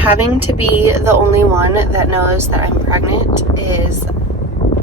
Having to be the only one that knows that I'm pregnant is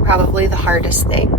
probably the hardest thing.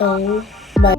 Oh my.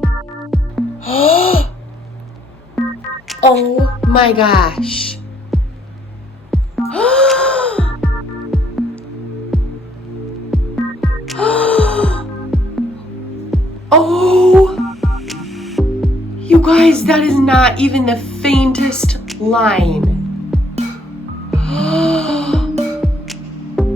Oh my gosh. Oh, you guys, that is not even the faintest line.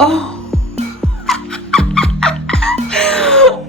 Oh.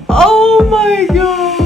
Oh my god.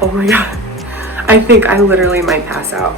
Oh my god. I think I literally might pass out.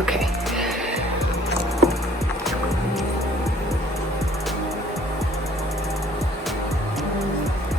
Okay.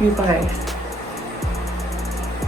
You guys,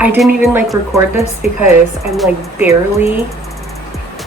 I didn't even like record this because I'm like barely,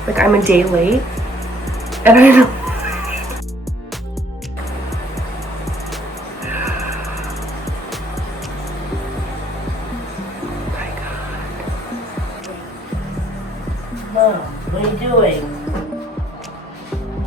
like I'm a day late, and I know. Oh my god. Mom, what are you doing?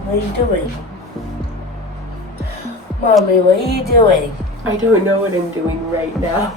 What are you doing? Mommy, what are you doing? I don't know what I'm doing right now.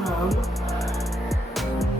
Mom,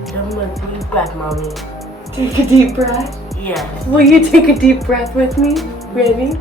come on, take a breath, Mommy. Take a deep breath. Yes. Will you take a deep breath with me? Ready?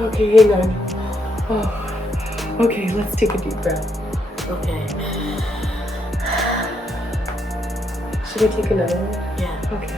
Okay, hang on. Oh. Okay, let's take a deep breath. Okay. Should I take another one? Yeah. Okay.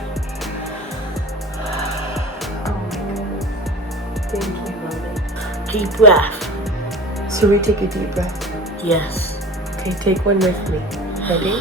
Oh my god. Thank you, Mommy. Deep breath. So we take a deep breath. Yes. Okay, take one with me. Ready?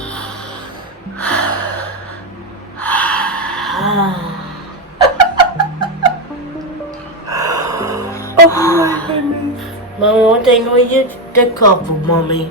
Oh my goodness. Mommy, one thing with you, the couple, Mommy.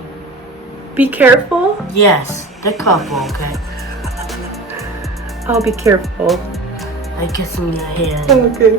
Be careful. Yes, the couple, okay? I'll be careful. I kiss in your hand. Okay.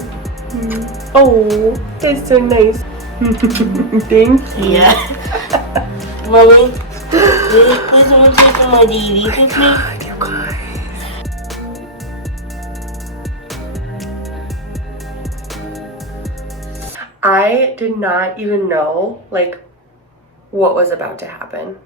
Oh, that's so nice. Thank you. Yeah. Mommy, please someone take my DVDs with me? God, you guys. I did not even know, like, what was about to happen.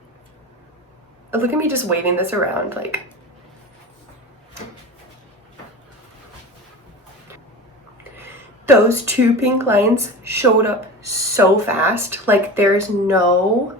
Look at me just waving this around, like. Those two pink lines showed up so fast. Like, there's no...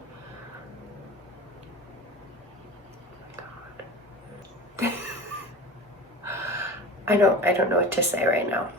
Oh my God. I don't know what to say right now.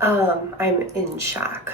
I'm in shock.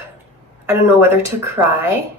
I don't know whether to cry.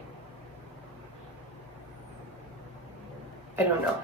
I don't know.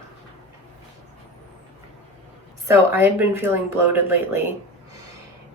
So I had been feeling bloated lately,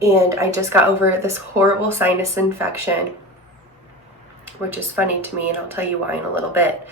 and I just got over this horrible sinus infection, which is funny to me, and I'll tell you why in a little bit.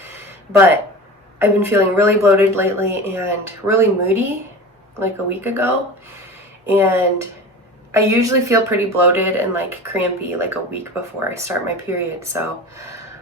But I've been feeling really bloated lately and really moody, like a week ago. And I usually feel pretty bloated and like crampy like a week before I start my period. So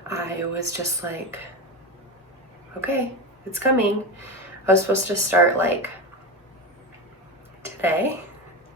I was just like, okay, it's coming. I was supposed to start like today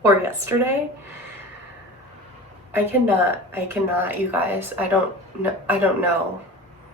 or yesterday. I cannot, you guys. I don't know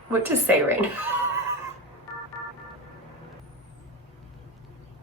what to say right now.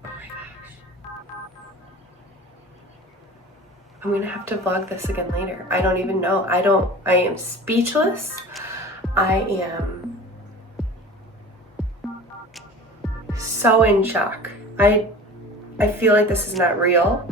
Oh my gosh. I'm gonna have to vlog this again later. I don't even know. I am speechless. I am so in shock. I feel like this is not real,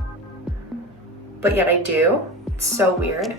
but yet I do. It's so weird.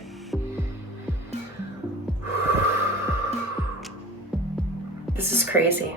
This is crazy.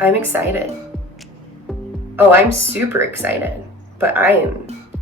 I'm excited. Oh, I'm super excited, but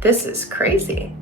this is crazy.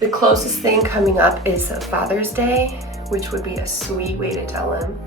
The closest thing coming up is Father's Day, which would be a sweet way to tell him.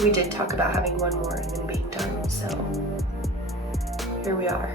We did talk about having one more and then being done, so here we are.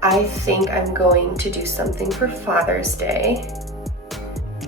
I think I'm going to do something for Father's Day.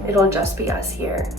It'll just be us here,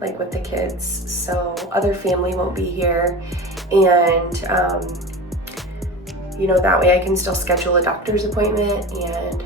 like with the kids, so other family won't be here, and you know, that way I can still schedule a doctor's appointment and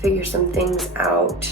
figure some things out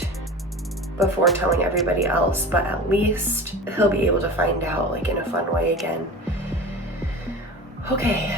before telling everybody else, but at least he'll be able to find out, like, in a fun way again. Okay.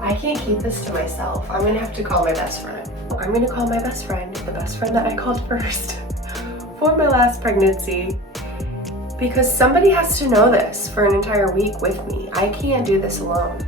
I can't keep this to myself. I'm gonna have to call my best friend. I'm gonna call my best friend, the best friend that I called first for my last pregnancy, because somebody has to know this for an entire week with me. I can't do this alone.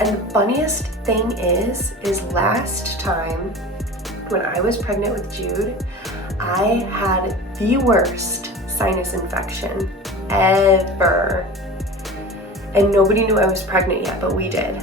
And the funniest thing is last time when I was pregnant with Jude, I had the worst sinus infection ever. And nobody knew I was pregnant yet, but we did.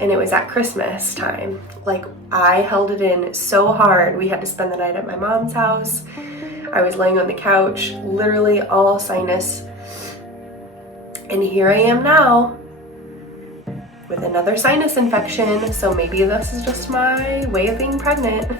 And it was at Christmas time. Like, I held it in so hard. We had to spend the night at my mom's house. I was laying on the couch, literally all sinus. And here I am now with another sinus infection. So maybe this is just my way of being pregnant.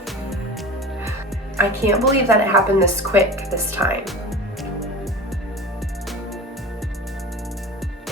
I can't believe that it happened this quick this time.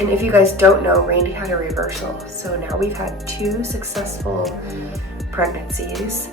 And if you guys don't know, Randy had a reversal. So now we've had 2 successful pregnancies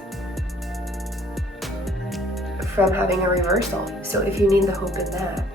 from having a reversal. So if you need the hope in that,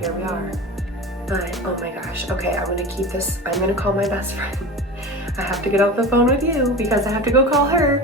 here we are. But oh my gosh, okay, I'm gonna keep this, I'm gonna call my best friend. I have to get off the phone with you because I have to go call her.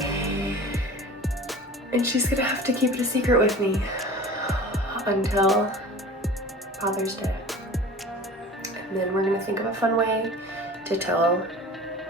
And she's gonna have to keep it a secret with me until Father's Day. And then we're gonna think of a fun way to tell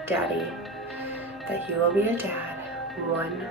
Daddy that he will be a dad one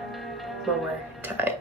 more time.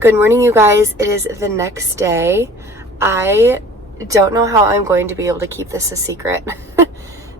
Good morning, you guys. It is the next day. I don't know how I'm going to be able to keep this a secret.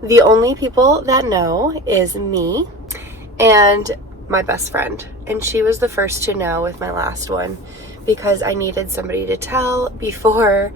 The only people that know is me and my best friend. And she was the first to know with my last one because I needed somebody to tell before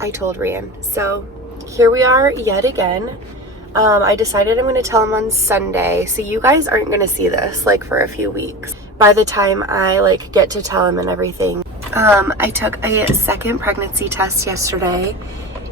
I told Rian. So here we are yet again. I decided I'm going to tell him on Sunday. So you guys aren't going to see this like for a few weeks. By the time I like get to tell him and everything. I took a second pregnancy test yesterday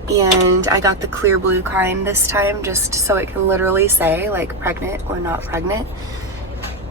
and I got the clear blue kind this time just so it can literally say like pregnant or not pregnant.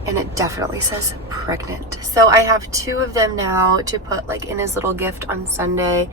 And it definitely says pregnant. So I have 2 of them now to put like in his little gift on Sunday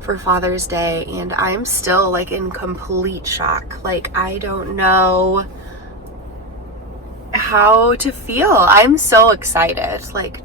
for Father's Day, and I'm still like in complete shock. Like, I don't know how to feel. I'm so excited, like,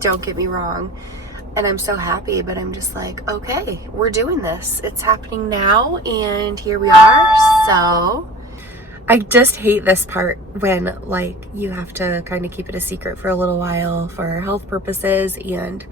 don't get me wrong, and I'm so happy, but I'm just like, okay, we're doing this, it's happening now, and here we are. So I just hate this part when like you have to kind of keep it a secret for a little while for health purposes, and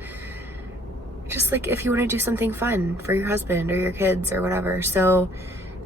just like if you want to do something fun for your husband or your kids or whatever. So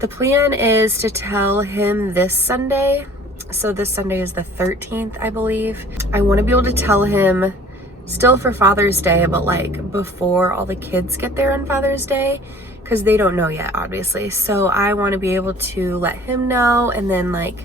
the plan is to tell him this Sunday. So this Sunday is the 13th, I believe. I want to be able to tell him still for Father's Day, but like before all the kids get there on Father's Day, because they don't know yet, obviously. So I want to be able to let him know and then like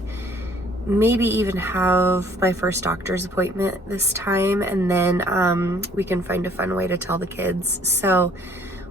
maybe even have my first doctor's appointment this time, and then we can find a fun way to tell the kids. So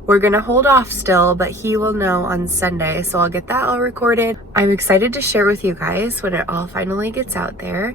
we're gonna hold off still, but he will know on Sunday, so I'll get that all recorded. I'm excited to share with you guys when it all finally gets out there.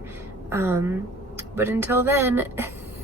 But until then,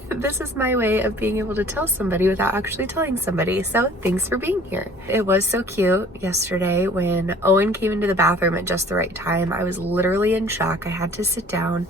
this is my way of being able to tell somebody without actually telling somebody. So thanks for being here. It was so cute yesterday when Owen came into the bathroom at just the right time. I was literally in shock. I had to sit down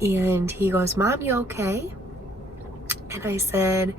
and he goes, "Mom, you okay?" And I said,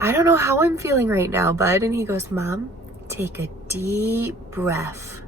"I don't know how I'm feeling right now, bud." And he goes, "Mom, take a deep breath."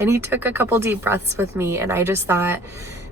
And he took a couple deep breaths with me, and I just thought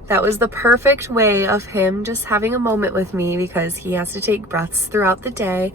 that was the perfect way of him just having a moment with me, because he has to take breaths throughout the day.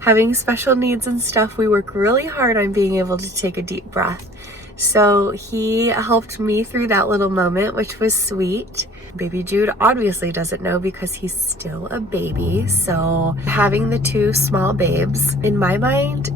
Having special needs and stuff, we work really hard on being able to take a deep breath. So he helped me through that little moment, which was sweet. Baby Jude obviously doesn't know because he's still a baby. So having the two small babes, in my mind,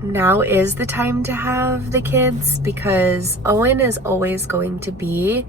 now is the time to have the kids, because Owen is always going to be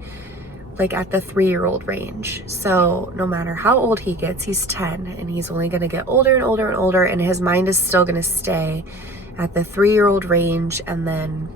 like at the 3-year-old range. So no matter how old he gets, he's 10 and he's only going to get older and older and older, and his mind is still going to stay at the 3-year-old range and then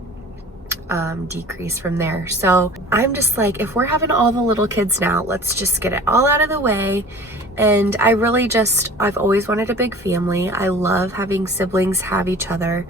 decrease from there. So I'm just like, if we're having all the little kids now, let's just get it all out of the way. And I really I've always wanted a big family. I love having siblings have each other.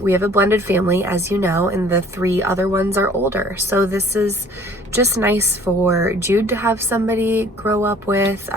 We have a blended family, as you know, and the 3 other ones are older. So this is just nice for Jude to have somebody grow up with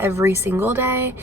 every single day,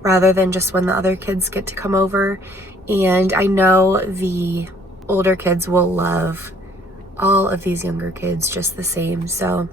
rather than just when the other kids get to come over. And I know the older kids will love all of these younger kids just the same. So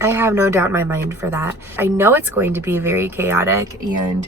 I have no doubt in my mind for that. I know it's going to be very chaotic and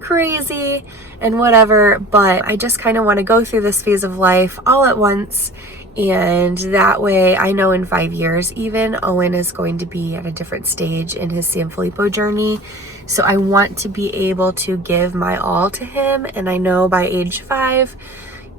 crazy and whatever, but I just kind of want to go through this phase of life all at once. And that way I know in 5 years, even Owen is going to be at a different stage in his San Filippo journey. So I want to be able to give my all to him. And I know by age 5,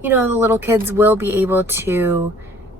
you know, the little kids will be able to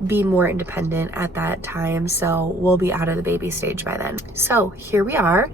be more independent at that time. So we'll be out of the baby stage by then. So here we are.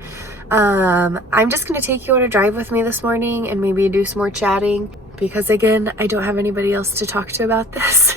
I'm just going to take you on a drive with me this morning and maybe do some more chatting, because again, I don't have anybody else to talk to about this.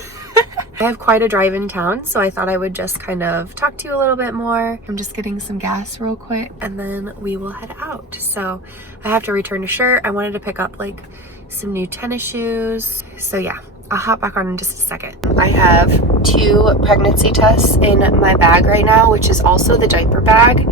I have quite a drive in town, so I thought I would just kind of talk to you a little bit more. I'm just getting some gas real quick and then we will head out. So I have to return a shirt. I wanted to pick up like some new tennis shoes. So yeah, I'll hop back on in just a second. I have 2 pregnancy tests in my bag right now, which is also the diaper bag.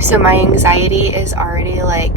So my anxiety is already like,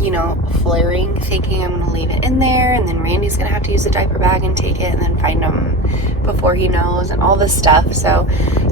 you know, flaring, thinking I'm gonna leave it in there and then Randy's gonna have to use the diaper bag and take it and then find them before he knows and all this stuff. So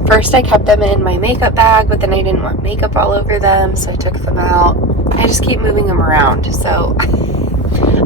first I kept them in my makeup bag, but then I didn't want makeup all over them, so I took them out. I just keep moving them around, so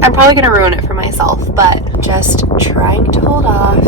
I'm probably gonna ruin it for myself, but just trying to hold off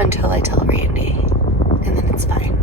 until I tell Randy, and then it's fine.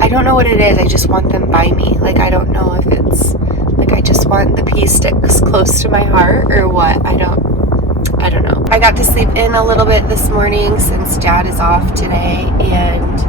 I don't know what it is, I just want them by me. Like, I don't know if it's like I just want the pee sticks close to my heart or what. I don't know. I got to sleep in a little bit this morning since Dad is off today, and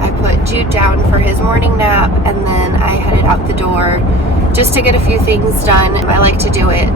I put Jude down for his morning nap, and then I headed out the door just to get a few things done. I like to do it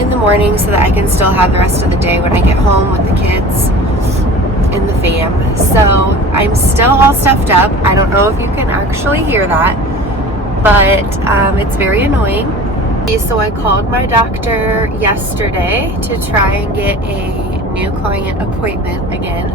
in the morning so that I can still have the rest of the day when I get home with the kids and the fam. So I'm still all stuffed up. I don't know if you can actually hear that, but it's very annoying. So I called my doctor yesterday to try and get a new client appointment again,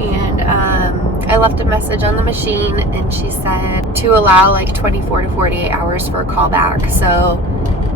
and I left a message on the machine, and she said to allow like 24 to 48 hours for a call back. So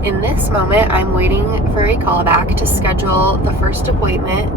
in this moment, I'm waiting for a call back to schedule the first appointment.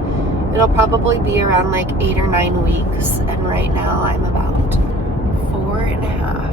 It'll probably be around like 8 or 9 weeks, and right now I'm about 4.5.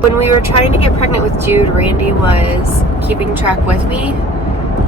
When we were trying to get pregnant with Jude, Randy was keeping track with me,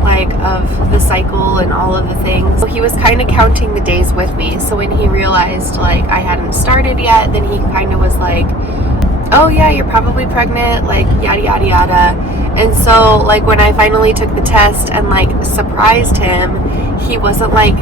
like of the cycle and all of the things. So he was kind of counting the days with me. So when he realized like I hadn't started yet, then he kind of was like, "Oh yeah, you're probably pregnant," like yada yada yada. And so like when I finally took the test and like surprised him, he wasn't like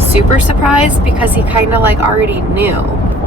super surprised because he kind of like already knew.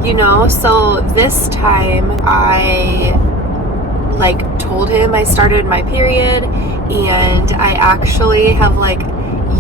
you know? So this time I like told him I started my period, and I actually have like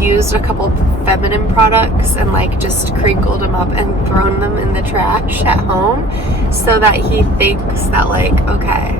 used a couple feminine products and like just crinkled them up and thrown them in the trash at home so that he thinks that like, okay,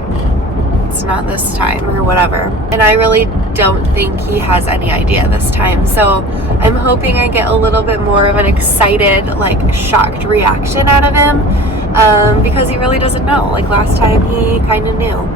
it's not this time or whatever. And I really don't think he has any idea this time. So I'm hoping I get a little bit more of an excited, like shocked reaction out of him, because he really doesn't know. Like last time he kind of knew.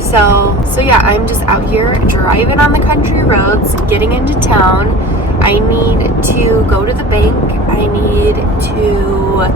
So yeah, I'm just out here driving on the country roads, getting into town. I need to go to the bank. I need to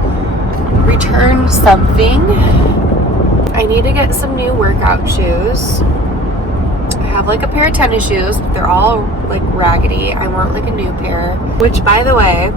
return something. I need to get some new workout shoes. I have like a pair of tennis shoes, but they're all like raggedy. I want like a new pair. Which, by the way,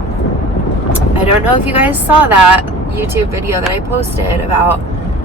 I don't know if you guys saw that YouTube video that I posted about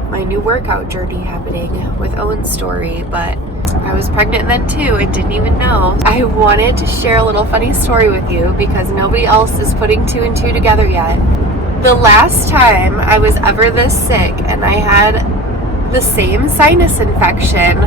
my new workout journey happening with Owen's story, but I was pregnant then too and didn't even know. I wanted to share a little funny story with you because nobody else is putting two and two together yet. The last time I was ever this sick and I had the same sinus infection,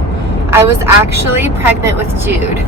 I was actually pregnant with Jude.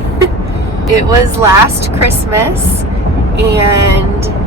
It was last Christmas, and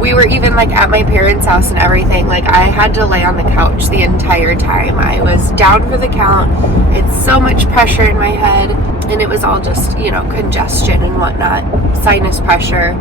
we were even like at my parents' house and everything. Like I had to lay on the couch the entire time. I was down for the count. It's so much pressure in my head, and it was all just, you know, congestion and whatnot, sinus pressure,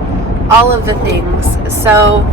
all of the things. So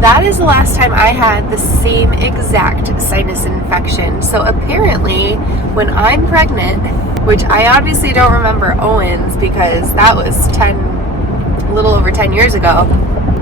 that is the last time I had the same exact sinus infection. So apparently when I'm pregnant, which I obviously don't remember Owen's because that was a little over 10 years ago.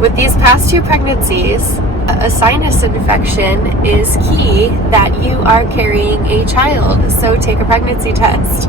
With these past two pregnancies, a sinus infection is key that you are carrying a child. So take a pregnancy test.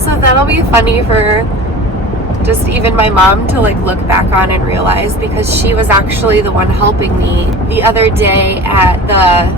So that'll be funny for just even my mom to like look back on and realize, because she was actually the one helping me the other day at the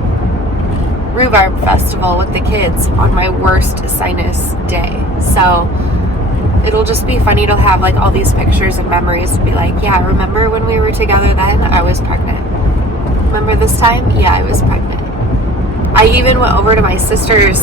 Rhubarb Festival with the kids on my worst sinus day. So it'll just be funny to have like all these pictures and memories to be like, yeah, remember when we were together then? I was pregnant. Remember this time? Yeah, I was pregnant. I even went over to my sister's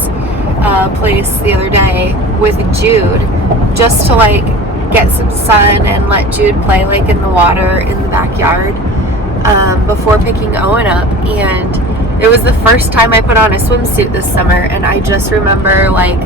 place the other day with Jude just to like get some sun and let Jude play like in the water in the backyard before picking Owen up. And it was the first time I put on a swimsuit this summer, and I just remember like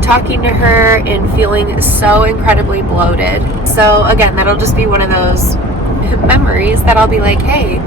talking to her and feeling so incredibly bloated. So again, that'll just be one of those memories that I'll be like, hey,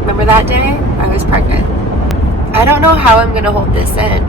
remember that day? I was pregnant. I don't know how I'm gonna hold this in.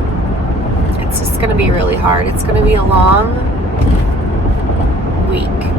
It's just gonna be really hard. It's gonna be a long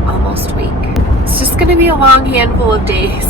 almost week. It's just gonna be a long handful of days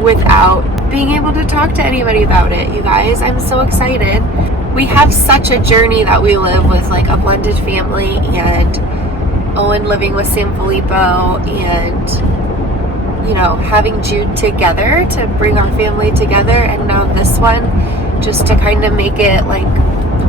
without being able to talk to anybody about it, you guys. I'm so excited. We have such a journey that we live with like a blended family, and Owen living with San Filippo, and you know, having Jude together to bring our family together, and now this one just to kind of make it like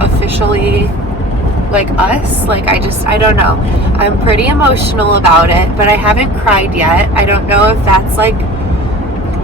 officially like us. Like I don't know. I'm pretty emotional about it, but I haven't cried yet. I don't know if that's like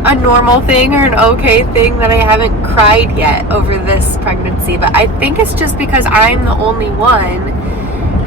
a normal thing or an okay thing that I haven't cried yet over this pregnancy, but I think it's just because I'm the only one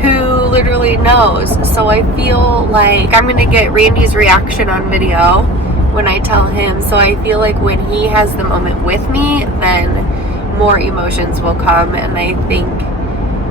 who literally knows. So I feel like I'm gonna get Randy's reaction on video when I tell him. So I feel like when he has the moment with me, then more emotions will come, and I think,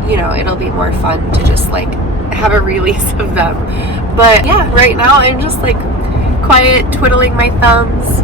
you know, it'll be more fun to just like have a release of them. But yeah, right now I'm just like quiet, twiddling my thumbs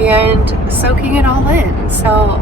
and soaking it all in. So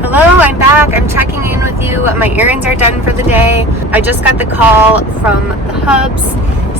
hello, I'm back. I'm checking in with you. My errands are done for the day. I just got the call from the Hubs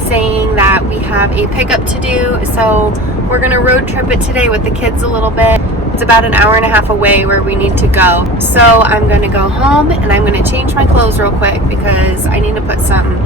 saying that we have a pickup to do, so we're gonna road trip it today with the kids a little bit. It's about an hour and a half away where we need to go. So I'm gonna go home and I'm gonna change my clothes real quick because I need to put some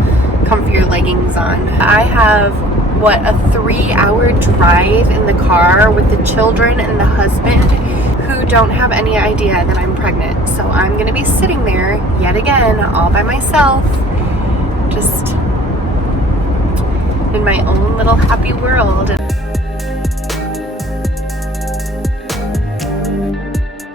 comfier leggings on. I have, what, a 3-hour drive in the car with the children and the husband who don't have any idea that I'm pregnant. So I'm gonna be sitting there yet again all by myself, just in my own little happy world.